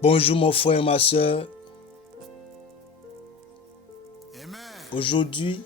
Bonjour mon frère et ma soeur. Aujourd'hui,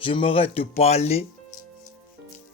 j'aimerais te parler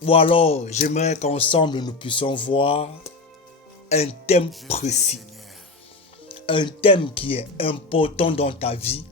ou alors j'aimerais qu'ensemble nous puissions voir un thème précis. Un thème qui est important dans ta vie.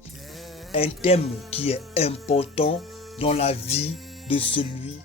Un thème qui est important dans la vie de celui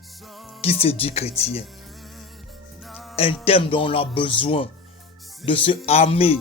qui se dit chrétien. Un thème dont on a besoin de se armer.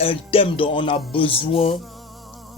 Un thème dont on a besoin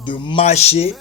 de marcher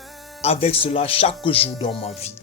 avec cela chaque jour dans ma vie.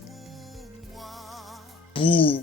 Pour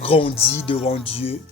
grandir devant Dieu,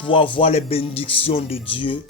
pour avoir les bénédictions de Dieu,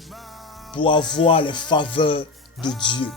pour avoir les faveurs de Dieu.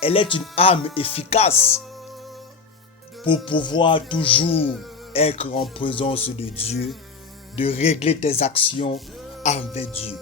Elle est une arme efficace pour pouvoir toujours être en présence de Dieu, de régler tes actions avec Dieu.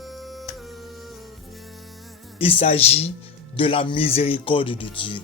Il s'agit de la miséricorde de Dieu.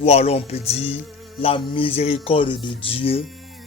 Ou alors on peut dire la miséricorde de Dieu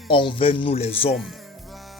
envers nous les hommes.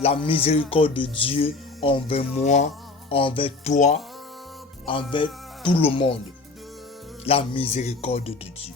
La miséricorde de Dieu envers moi, envers toi, envers tout le monde. La miséricorde de Dieu.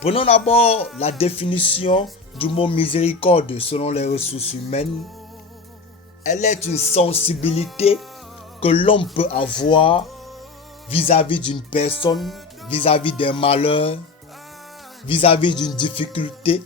Prenons d'abord la définition du mot miséricorde selon les ressources humaines. Elle est une sensibilité que l'homme peut avoir vis-à-vis d'une personne, vis-à-vis d'un malheur, vis-à-vis d'une difficulté,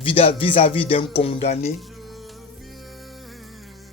vis-à-vis d'un condamné.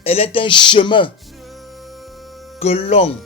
Elle est un chemin que l'on,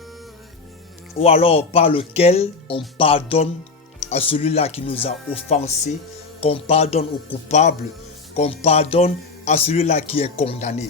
ou alors par lequel on pardonne à celui-là qui nous a offensés, qu'on pardonne au coupable, qu'on pardonne à celui-là qui est condamné.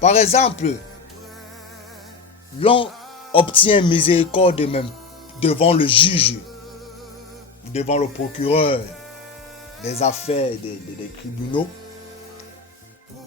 Par exemple, l'on obtient miséricorde même devant le juge, devant le procureur des affaires des tribunaux.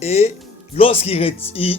Et lorsqu'il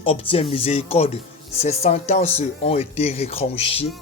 obtient miséricorde, ses sentences ont été retranchées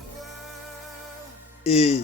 et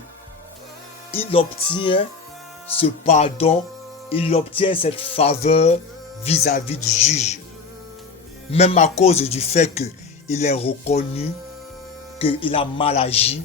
il obtient ce pardon, il obtient cette faveur vis-à-vis du juge. Même à cause du fait qu'il est reconnu qu'il a mal agi,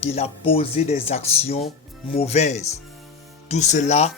qu'il a posé des actions mauvaises. Tout cela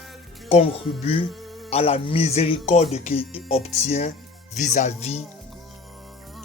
contribue à la miséricorde qu'il obtient vis-à-vis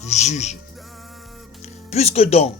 du juge. Puisque donc,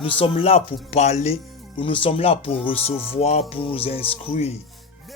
nous sommes là pour parler, nous sommes là pour recevoir, pour nous inscrire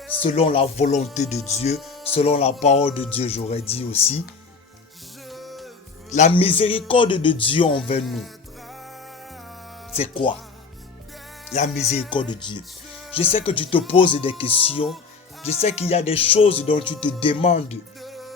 selon la volonté de Dieu, selon la parole de Dieu, j'aurais dit aussi. La miséricorde de Dieu envers nous, c'est quoi? La miséricorde de Dieu. Je sais que tu te poses des questions. Je sais qu'il y a des choses dont tu te demandes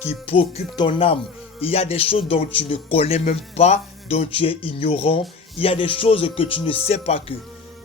qui préoccupent ton âme. Il y a des choses dont tu ne connais même pas, dont tu es ignorant. Il y a des choses que tu ne sais pas que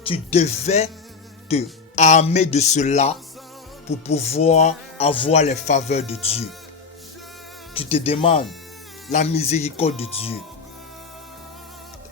tu devais te armer de cela pour pouvoir avoir les faveurs de Dieu. Tu te demandes la miséricorde de Dieu.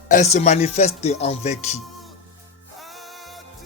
Elle se manifeste envers qui?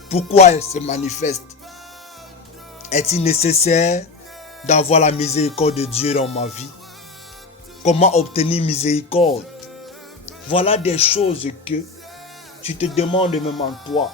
Pourquoi elle se manifeste? Est-il nécessaire d'avoir la miséricorde de Dieu dans ma vie? Comment obtenir miséricorde? Voilà des choses que tu te demandes même en toi.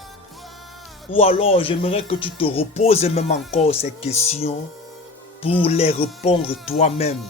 Ou alors j'aimerais que tu te reposes même encore ces questions pour les répondre toi-même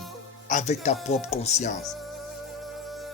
avec ta propre conscience.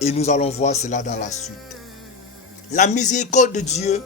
Et nous allons voir cela dans la suite. La miséricorde de Dieu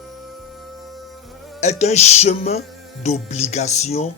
est un chemin d'obligation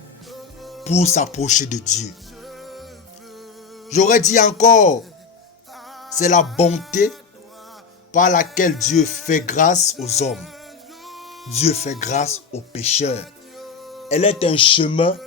pour s'approcher de Dieu. J'aurais dit encore, c'est la bonté par laquelle Dieu fait grâce aux hommes. Dieu fait grâce aux pécheurs. Elle est un chemin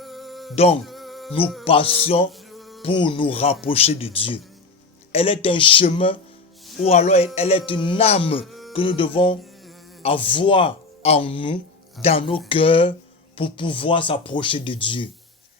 dont nous passions pour nous rapprocher de Dieu. Elle est un chemin ou alors elle est une âme que nous devons avoir en nous, dans nos cœurs, pour pouvoir s'approcher de Dieu.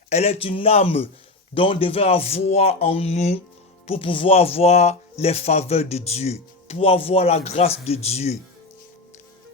Elle est une âme dont on devait avoir en nous pour pouvoir avoir les faveurs de Dieu, pour avoir la grâce de Dieu.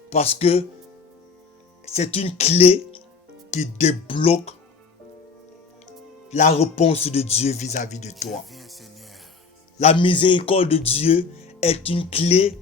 Parce que c'est une clé qui débloque la réponse de Dieu vis-à-vis de toi. La miséricorde de Dieu est une clé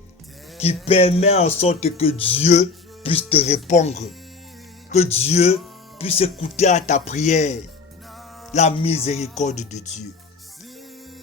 qui permet en sorte que Dieu puisse te répondre, que Dieu puisse écouter à ta prière. La miséricorde de Dieu.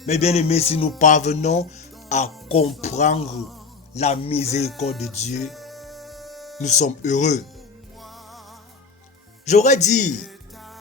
Mais bien aimés, si nous parvenons à comprendre la miséricorde de Dieu, nous sommes heureux. J'aurais dit,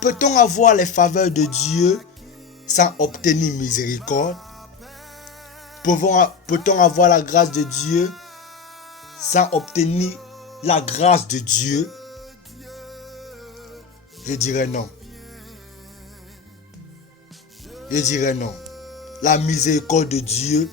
peut-on avoir les faveurs de Dieu sans obtenir miséricorde? Peut-on avoir la grâce de Dieu sans obtenir la grâce de Dieu? Je dirais non. Je dirais non. La miséricorde de Dieu,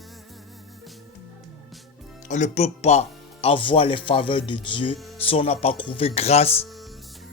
on ne peut pas avoir les faveurs de Dieu si on n'a pas trouvé grâce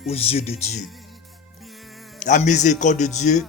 aux yeux de Dieu. La miséricorde de Dieu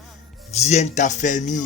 vient t'affermir.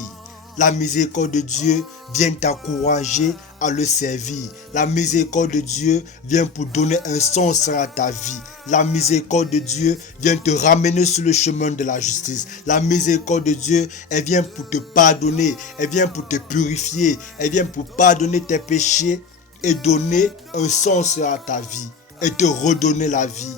La miséricorde de Dieu vient t'encourager à le servir. La miséricorde de Dieu vient pour donner un sens à ta vie. La miséricorde de Dieu vient te ramener sur le chemin de la justice. La miséricorde de Dieu, elle vient pour te pardonner. Elle vient pour te purifier. Elle vient pour pardonner tes péchés et donner un sens à ta vie et te redonner la vie.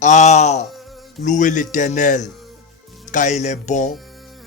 Ah, louez l'Éternel, car il est bon,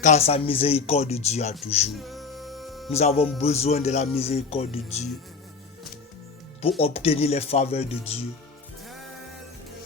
car sa miséricorde de Dieu a toujours. Nous avons besoin de la miséricorde de Dieu pour obtenir les faveurs de Dieu.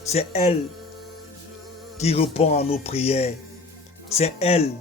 C'est elle qui répond à nos prières. C'est elle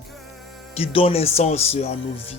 qui donne un sens à nos vies.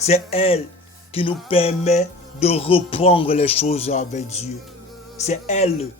C'est elle qui nous permet de reprendre les choses avec Dieu. C'est elle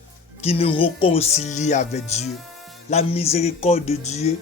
qui nous réconcilie avec Dieu. La miséricorde de Dieu,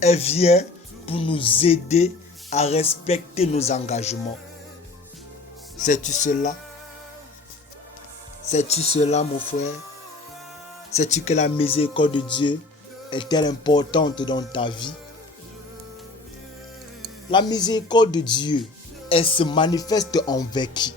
elle vient pour nous aider à respecter nos engagements. Sais-tu cela? Sais-tu cela, mon frère? Sais-tu que la miséricorde de Dieu est-elle importante dans ta vie? La miséricorde de Dieu, elle se manifeste envers qui?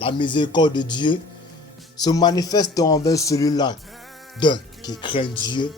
La miséricorde de Dieu se manifeste envers celui-là qui craint Dieu,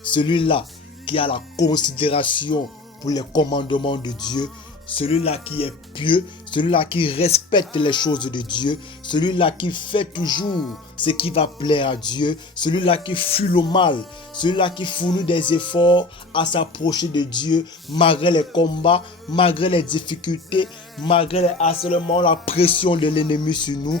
celui-là qui a la considération pour les commandements de Dieu, celui-là qui est pieux, celui-là qui respecte les choses de Dieu, celui-là qui fait toujours ce qui va plaire à Dieu, celui-là qui fuit le mal, celui-là qui fournit des efforts à s'approcher de Dieu malgré les combats, malgré les difficultés, malgré les harcèlements, la pression de l'ennemi sur nous,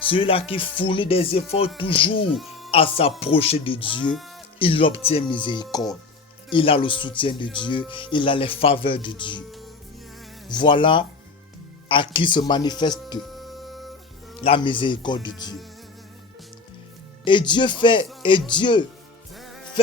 celui-là qui fournit des efforts toujours à s'approcher de Dieu, il obtient miséricorde. Il a le soutien de Dieu, il a les faveurs de Dieu. Voilà à qui se manifeste la miséricorde de Dieu. Et Dieu fait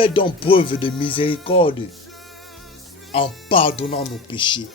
donc preuve de miséricorde en pardonnant nos péchés.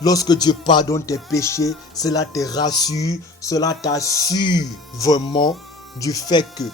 Lorsque Dieu pardonne tes péchés, cela te rassure, cela t'assure vraiment du fait que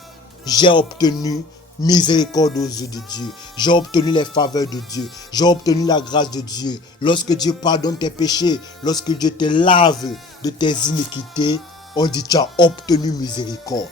j'ai obtenu miséricorde aux yeux de Dieu. J'ai obtenu les faveurs de Dieu. J'ai obtenu la grâce de Dieu. Lorsque Dieu pardonne tes péchés, lorsque Dieu te lave de tes iniquités, on dit tu as obtenu miséricorde.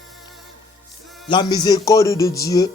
La miséricorde de Dieu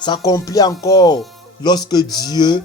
s'accomplit encore lorsque Dieu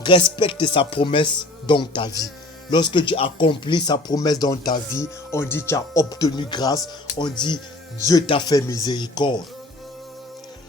respecte sa promesse dans ta vie. Lorsque Dieu accomplit sa promesse dans ta vie, on dit tu as obtenu grâce. On dit Dieu t'a fait miséricorde.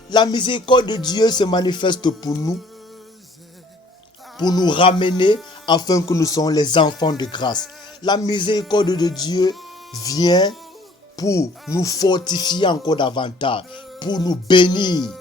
La miséricorde de Dieu se manifeste pour nous ramener afin que nous soyons les enfants de grâce. La miséricorde de Dieu vient pour nous fortifier encore davantage, pour nous bénir.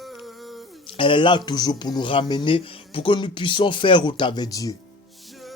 Elle est là toujours pour nous ramener, pour que nous puissions faire route avec Dieu.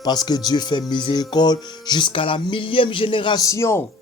Parce que Dieu fait miséricorde jusqu'à la 1000e génération.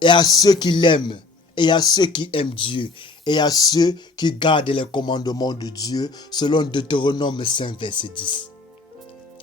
Et à ceux qui l'aiment, et à ceux qui aiment Dieu, et à ceux qui gardent les commandements de Dieu, selon Deutéronome 5, verset 10.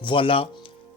Voilà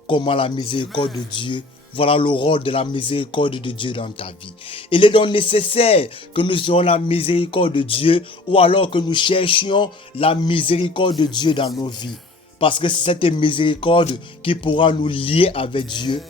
comment la miséricorde de Dieu, voilà le rôle de la miséricorde de Dieu dans ta vie. Il est donc nécessaire que nous ayons la miséricorde de Dieu, ou alors que nous cherchions la miséricorde de Dieu dans nos vies. Parce que c'est cette miséricorde qui pourra nous lier avec Dieu,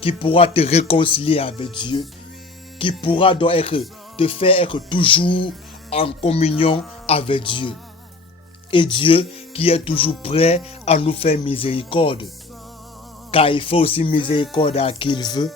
qui pourra te réconcilier avec Dieu, qui pourra donc te faire être toujours en communion avec Dieu. Et Dieu qui est toujours prêt à nous faire miséricorde. car il fait aussi miséricorde à qui il veut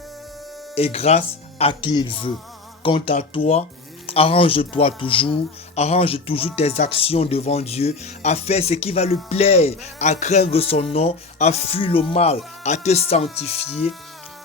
et grâce à qui il veut. Quant à toi, arrange-toi toujours, arrange toujours tes actions devant Dieu, à faire ce qui va lui plaire, à craindre son nom, à fuir le mal, à te sanctifier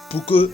pour que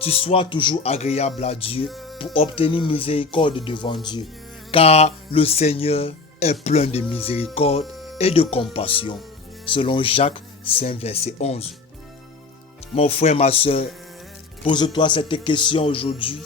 tu sois toujours agréable à Dieu, pour obtenir miséricorde devant Dieu. Car le Seigneur est plein de miséricorde et de compassion. Selon Jacques 5, verset 11. Mon frère, ma soeur, pose-toi cette question aujourd'hui.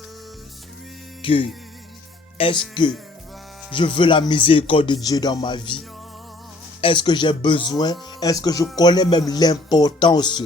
Est-ce que je veux la miséricorde de Dieu dans ma vie? Est-ce que j'ai besoin? Est-ce que je connais même l'importance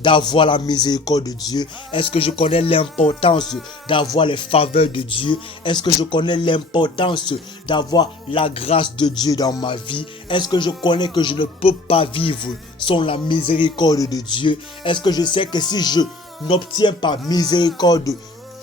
d'avoir la miséricorde de Dieu? Est-ce que je connais l'importance d'avoir les faveurs de Dieu? Est-ce que je connais l'importance d'avoir la grâce de Dieu dans ma vie? Est-ce que je connais que je ne peux pas vivre sans la miséricorde de Dieu? Est-ce que je sais que si je n'obtiens pas miséricorde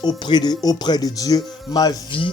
auprès de Dieu, ma vie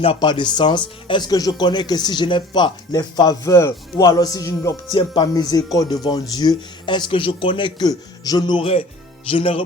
n'a pas de sens? Est-ce que je connais que si je n'ai pas les faveurs ou alors si je n'obtiens pas miséricorde devant Dieu, est-ce que je connais que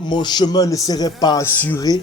mon chemin ne serait pas assuré?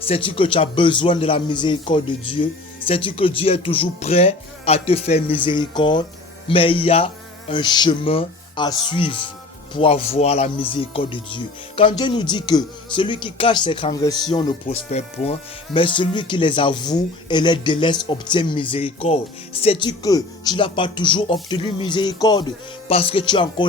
Sais-tu que tu as besoin de la miséricorde de Dieu? Sais-tu que Dieu est toujours prêt à te faire miséricorde? Mais il y a un chemin à suivre pour avoir la miséricorde de Dieu. Quand Dieu nous dit que celui qui cache ses transgressions ne prospère point, mais celui qui les avoue et les délaisse obtient miséricorde. Sais-tu que tu n'as pas toujours obtenu miséricorde parce que tu es encore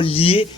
lié,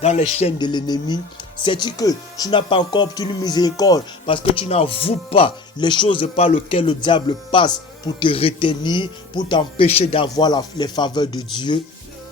dans les chaînes de l'ennemi? Sais-tu que tu n'as pas encore obtenu miséricorde parce que tu n'avoues pas les choses par lesquelles le diable passe pour te retenir, pour t'empêcher d'avoir les faveurs de Dieu?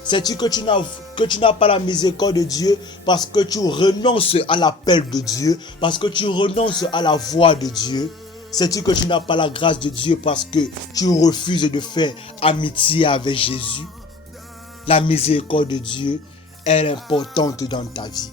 Sais-tu que tu n'as pas la miséricorde de Dieu parce que tu renonces à l'appel de Dieu, parce que tu renonces à la voix de Dieu? Sais-tu que tu n'as pas la grâce de Dieu parce que tu refuses de faire amitié avec Jésus? La miséricorde de Dieu est importante dans ta vie.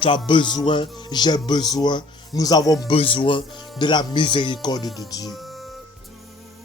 Tu as besoin, j'ai besoin, nous avons besoin de la miséricorde de Dieu.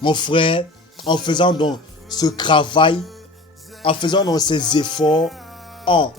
Mon frère, en faisant donc ce travail, en faisant donc ces efforts, en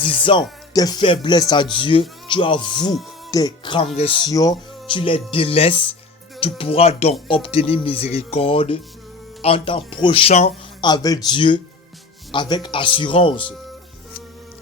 disant tes faiblesses à Dieu, tu avoues tes transgressions, tu les délaisses, tu pourras donc obtenir miséricorde en t'approchant avec Dieu avec assurance.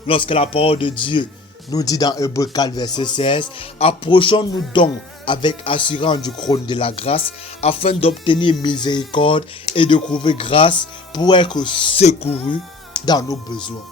Lorsque la parole de Dieu nous dit dans Hébreux 4, verset 16, approchons-nous donc avec assurance du trône de la grâce, afin d'obtenir miséricorde et de trouver grâce pour être secouru dans nos besoins.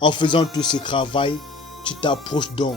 En faisant tout ce travail, tu t'approches donc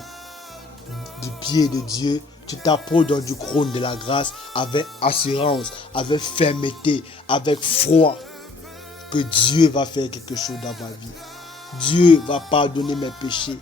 du pied de Dieu, tu t'approches donc du trône de la grâce avec assurance, avec fermeté, avec foi, que Dieu va faire quelque chose dans ma vie. Dieu va pardonner mes péchés.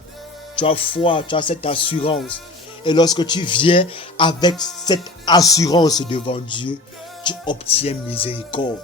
Tu as foi, tu as cette assurance. Et lorsque tu viens avec cette assurance devant Dieu, tu obtiens miséricorde.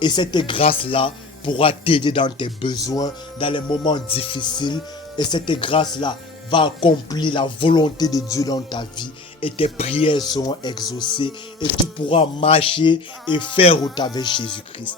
Et cette grâce-là pourra t'aider dans tes besoins, dans les moments difficiles. Et cette grâce-là va accomplir la volonté de Dieu dans ta vie. Et tes prières seront exaucées. Et tu pourras marcher et faire route avec Jésus-Christ.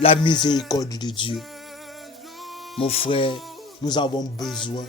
La miséricorde de Dieu. Mon frère, nous avons besoin.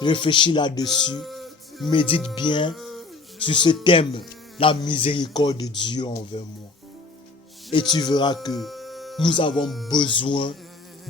Réfléchis là-dessus. Médite bien sur ce thème, la miséricorde de Dieu envers moi. Et tu verras que nous avons besoin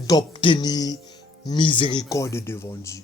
d'obtenir miséricorde devant Dieu.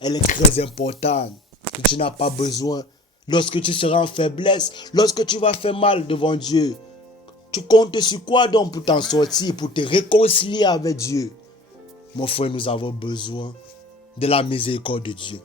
Elle est très importante, que tu n'as pas besoin. Lorsque tu seras en faiblesse, lorsque tu vas faire mal devant Dieu, tu comptes sur quoi donc pour t'en sortir, pour te réconcilier avec Dieu? Mon frère, nous avons besoin de la miséricorde de Dieu.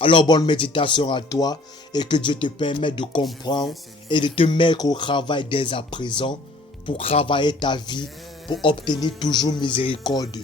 Alors bonne méditation à toi et que Dieu te permette de comprendre et de te mettre au travail dès à présent pour travailler ta vie, pour obtenir toujours miséricorde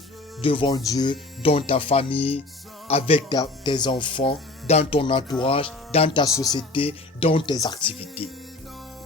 devant Dieu, dans ta famille, avec tes enfants, dans ton entourage, dans ta société, dans tes activités.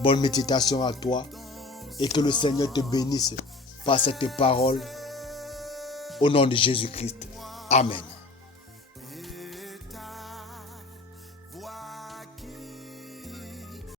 Bonne méditation à toi et que le Seigneur te bénisse par cette parole. Au nom de Jésus-Christ. Amen.